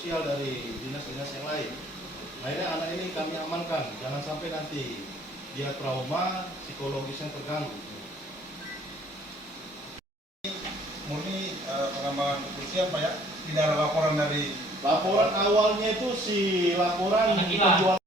sosial dari dinas-dinas yang lain. Akhirnya anak ini kami amankan, jangan sampai nanti dia trauma, psikologisnya terganggu. Murni pengembangan kepolisian Pak ya, tidak ada laporan dari... Laporan awalnya itu si laporan penjualan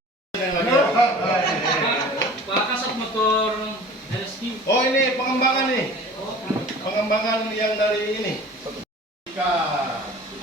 Pak kasat motor rescue. Oh ini pengembangan nih, pengembangan yang dari ini. Jika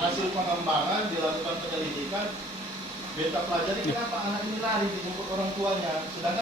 hasil pengembangan dilakukan penyelidikan, beta pelajari kenapa anak ini lari dijemput orang tuanya, sedangkan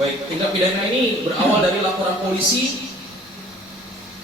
Baik, tindak pidana ini berawal dari laporan polisi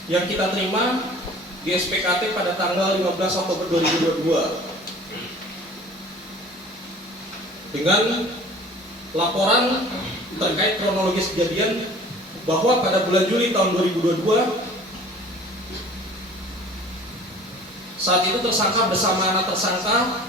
yang kita terima di SPKT pada tanggal 15 Oktober 2022 dengan laporan terkait kronologis kejadian bahwa pada bulan Juli tahun 2022 saat itu tersangka bersama anak tersangka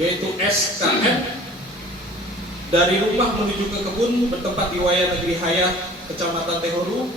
yaitu SKM dari rumah menuju ke kebun bertempat di Waya Negeri Hayat, Kecamatan Tehoru,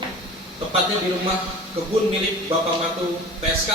tepatnya di rumah kebun milik Bapak Matu PSK,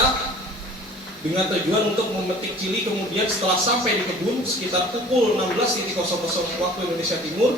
dengan tujuan untuk memetik cili. Kemudian setelah sampai di kebun sekitar pukul 16.00 waktu Indonesia Timur,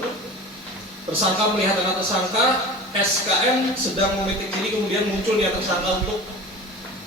tersangka melihat anak tersangka SKM sedang memetik cili, kemudian muncul niat tersangka untuk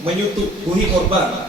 menyutubuhi korban.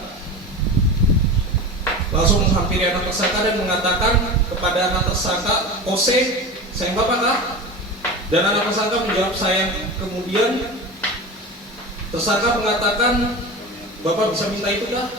Langsung menghampiri anak tersangka dan mengatakan kepada anak tersangka, "Ose, sayang bapak kah?" Dan anak tersangka menjawab, "Sayang." Kemudian tersangka mengatakan, "Bapak bisa minta itu kah?"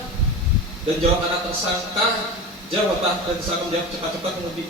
Dan jawab anak tersangka, "Jawab Pak." Dan tersangka menjawab,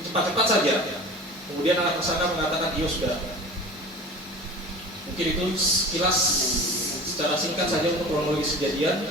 "Cepat-cepat saja." Kemudian anak tersangka mengatakan, "Iya sudah." Mungkin itu sekilas secara singkat saja untuk kronologis kejadian.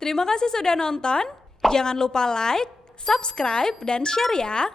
Terima kasih sudah nonton. Jangan lupa like, subscribe, dan share ya.